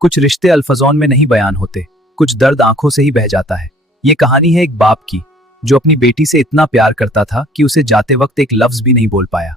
कुछ रिश्ते अल्फाजों में नहीं बयान होते, कुछ दर्द आंखों से ही बह जाता है। ये कहानी है एक बाप की जो अपनी बेटी से इतना प्यार करता था कि उसे जाते वक्त एक लफ्ज भी नहीं बोल पाया।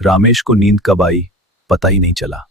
रामेश को नींद कब आई पता ही नहीं चला।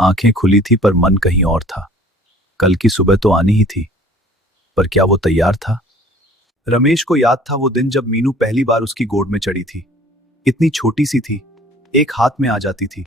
आंखें खुली थी पर मन कहीं और था। कल की सुबह तो आनी ही थी, पर क्या वो तैयार था? रमेश को याद था वो दिन जब मीनू पहली बार उसकी गोद में चढ़ी थी। इतनी छोटी सी थी, एक हाथ में आ जाती थी।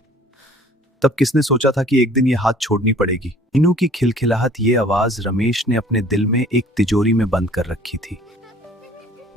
तब किसने सोचा था कि एक दिन ये हाथ छोड़नी पड़ेगी। मीनू की खिलखिलाहट, ये आवाज रमेश ने अपने दिल में एक तिजोरी में बंद कर रखी थी।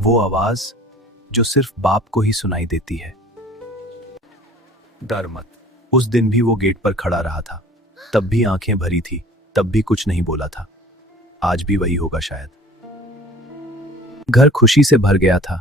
वो आवाज जो सिर्फ बाप को ही सुनाई देती है। डर मत। उस दिन भी वो गेट पर खड़ा रहा था, तब भी आंखें भरी थी, तब भी कुछ नहीं बोला था। आज भी वही होगा शायद। घर खुशी से भर गया था,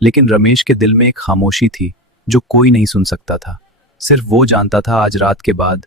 लेकिन रमेश के दिल में एक खामोशी थी जो कोई नहीं सुन सकता था। सिर्फ वो जानता था आज रात के बाद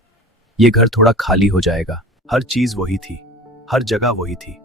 ये घर थोड़ा खाली हो जाएगा। हर चीज वही थी, हर जगह वही थी,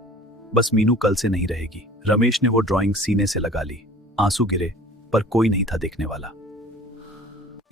बस मीनू कल से नहीं रहेगी। रमेश ने वो ड्राइंग सीने से लगा ली। आंसू गिरे पर कोई नहीं था देखने वाला।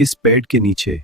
इस पेड़ के नीचे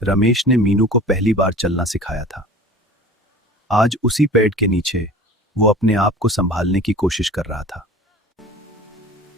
रमेश ने मीनू को पहली बार चलना सिखाया था। आज उसी पेड़ के नीचे वो अपने आप को संभालने की कोशिश कर रहा था।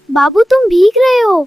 बाबू तुम भीग रहे हो।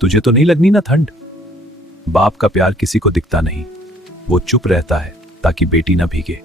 तुझे तो नहीं लगनी ना ठंड? बाप का प्यार किसी को दिखता नहीं, वो चुप रहता है ताकि बेटी ना भीगे।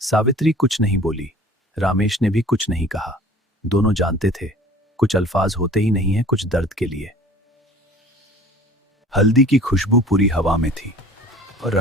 सावित्री कुछ नहीं बोली, रामेश ने भी कुछ नहीं कहा। दोनों जानते थे कुछ अल्फाज होते ही नहीं है कुछ दर्द के लिए। हल्दी की खुशबू पूरी हवा में थी और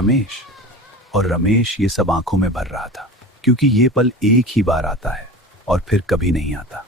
रमेश ये सब आंखों में भर रहा था, क्योंकि ये पल एक ही बार आता है और फिर कभी नहीं आता।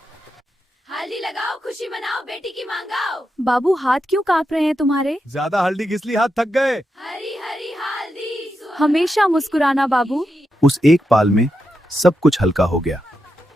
हल्दी लगाओ, खुशी मनाओ, बेटी की मांगाओ। बाबू हाथ क्यों कांप रहे हैं तुम्हारे? ज्यादा हल्दी घिसली, हाथ थक गए। हरी हरी हल्दी, हमेशा मुस्कुराना बाबू। उस एक पाल में सब कुछ हल्का हो गया।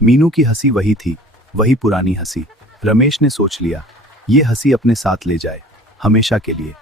मीनू की हंसी वही थी, वही पुरानी हंसी। रमेश ने सोच लिया ये हंसी अपने साथ ले जाए हमेशा के लिए।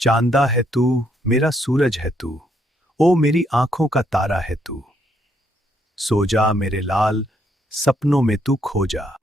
चांदा है तू, मेरा सूरज है तू, ओ मेरी आंखों का तारा है तू, सो जा मेरे लाल, सपनों में तू खो जा।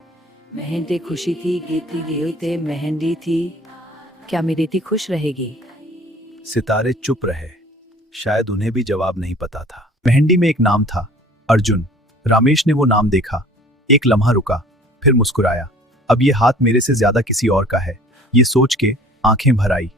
मेहंदी खुशी थी, गीती गीते मेहंदी थी, क्या मेरी बेटी खुश रहेगी? सितारे चुप रहे, शायद उन्हें भी जवाब नहीं पता था। मेहंदी में एक नाम था, अर्जुन। रामेश ने वो नाम देखा, एक लम्हा रुका, फिर मुस्कुराया। अब ये हाथ मेरे से ज्यादा किसी और का है, ये सोच के आंखें भर आई।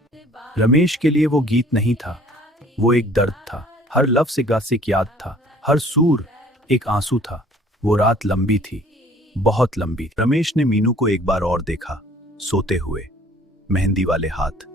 रमेश के लिए वो गीत नहीं था, वो एक दर्द था। हर लफ्ज एक गात से एक याद था, हर सूर एक आंसू था। वो रात लंबी थी, बहुत लंबी। रमेश ने मीनू को एक बार और देखा, सोते हुए। मेहंदी वाले हाथ,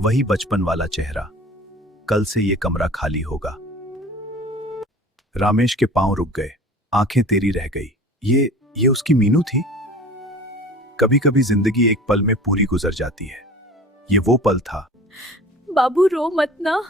वही बचपन वाला चेहरा। कल से ये कमरा खाली होगा। रामेश के पांव रुक गए, आंखें तेरी रह गई। ये उसकी मीनू थी। कभी कभी जिंदगी एक पल में पूरी गुजर जाती है, ये वो पल था। बाबू रो मत ना।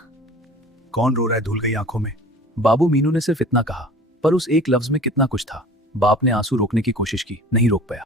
कौन रो रहा है? धुल गई आंखों में। बाबू, मीनू ने सिर्फ इतना कहा, पर उस एक लफ्ज में कितना कुछ था। बाप ने आंसू रोकने की कोशिश की, नहीं रोक पाया।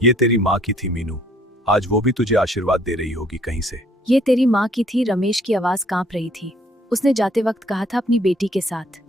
ये तेरी माँ की थी मीनू, आज वो भी तुझे आशीर्वाद दे रही होगी कहीं से। ये तेरी माँ की थी। रमेश की आवाज कांप रही थी। उसने जाते वक्त कहा था अपनी बेटी के साथ।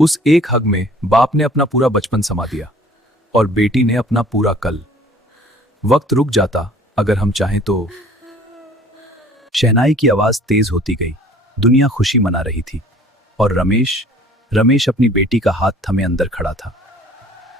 उस एक हग में बाप ने अपना पूरा बचपन समा दिया और बेटी ने अपना पूरा कल। वक्त रुक जाता अगर हम चाहें तो। शहनाई की आवाज तेज होती गई। दुनिया खुशी मना रही थी और रमेश अपनी बेटी का हाथ थमे अंदर खड़ा था।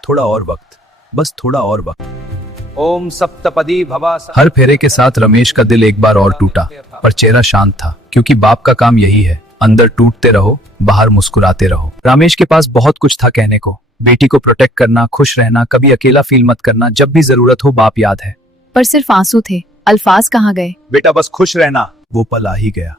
थोड़ा और वक्त, बस थोड़ा और वक्त। ओम सप्तपदी भवा। हर फेरे के साथ रमेश का दिल एक बार और टूटा, पर चेहरा शांत था, क्योंकि बाप का काम यही है, अंदर टूटते रहो, बाहर मुस्कुराते रहो। रमेश के पास बहुत कुछ था कहने को। बेटी को प्रोटेक्ट करना, खुश रहना, कभी अकेला फील मत करना, जब भी जरूरत हो बाप याद है। पर सिर्फ आंसू थे, अल्फाज कहाँ गए? बेटा बस खुश रहना। वो पल आ ही गया,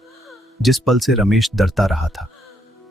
जिस पल से रमेश डरता रहा था।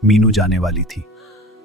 मीनू जाने वाली थी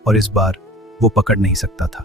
और इस बार वो पकड़ नहीं सकता था।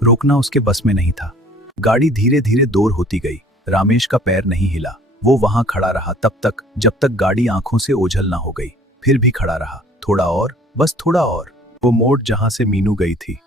रोकना उसके बस में नहीं था। गाड़ी धीरे धीरे दूर होती गई। रामेश का पैर नहीं हिला। वो वहां खड़ा रहा तब तक जब तक गाड़ी आंखों से ओझल ना हो गई। फिर भी खड़ा रहा, थोड़ा और, बस थोड़ा और। वो मोड़ जहां से मीनू गई थी,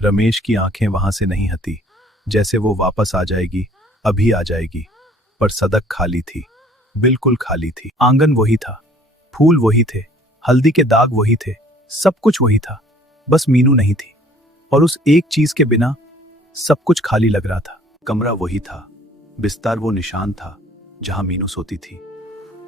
रमेश की आंखें वहां से नहीं हटी, जैसे वो वापस आ जाएगी, अभी आ जाएगी। पर सड़क खाली थी, बिल्कुल खाली थी। आंगन वही था, फूल वही थे, हल्दी के दाग वही थे, सब कुछ वही था, बस मीनू नहीं थी। और उस एक चीज के बिना सब कुछ खाली लग रहा था। कमरा वही था, बिस्तर वो निशान था जहां मीनू सोती थी।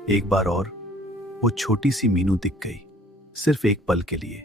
एक बार और वो छोटी सी मीनू दिख गई। सिर्फ एक पल के लिए।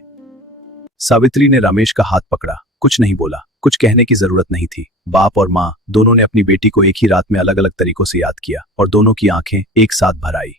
सावित्री ने रमेश का हाथ पकड़ा, कुछ नहीं बोला, कुछ कहने की जरूरत नहीं थी। बाप और माँ दोनों ने अपनी बेटी को एक ही रात में अलग अलग तरीकों से याद किया और दोनों की आंखें एक साथ भर आई।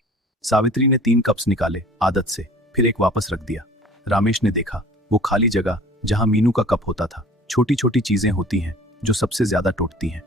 सावित्री ने 3 कप्स निकाले आदत से, फिर एक वापस रख दिया। रमेश ने देखा वो खाली जगह जहां मीनू का कप होता था। छोटी छोटी चीजें होती हैं जो सबसे ज्यादा टूटती हैं।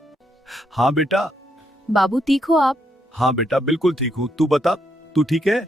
हाँ बेटा। बाबू ठीक हो आप? हाँ बेटा, बिल्कुल ठीक हूँ। तू बता, तू ठीक है?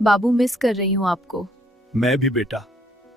बाबू मिस कर रही हूँ आपको। मैं भी बेटा,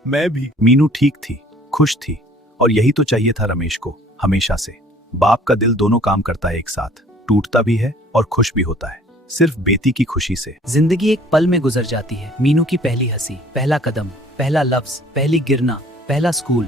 मैं भी। मीनू ठीक थी, खुश थी, और यही तो चाहिए था रमेश को हमेशा से। बाप का दिल दोनों काम करता है एक साथ, टूटता भी है और खुश भी होता है, सिर्फ बेटी की खुशी से। जिंदगी एक पल में गुजर जाती है। मीनू की पहली हंसी, पहला कदम, पहला लफ्ज, पहली गिरना, पहला स्कूल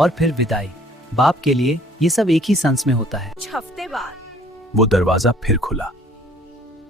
और फिर विदाई। बाप के लिए ये सब एक ही सांस में होता है। कुछ हफ्ते बाद वो दरवाजा फिर खुला।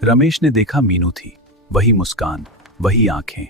रमेश ने देखा मीनू थी, वही मुस्कान, वही आंखें।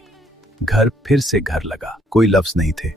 घर फिर से घर लगा। कोई लफ्ज नहीं थे,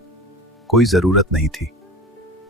कोई जरूरत नहीं थी।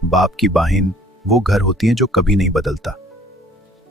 बाप की बाहिन वो घर होती है जो कभी नहीं बदलता।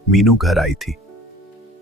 मीनू घर आई थी,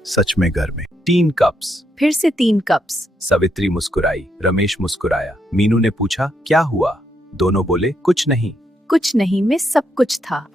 सच में घर में। 3 कप्स, फिर से 3 कप्स। सावित्री मुस्कुराई, रमेश मुस्कुराया। मीनू ने पूछा क्या हुआ? दोनों बोले कुछ नहीं। कुछ नहीं में सब कुछ था।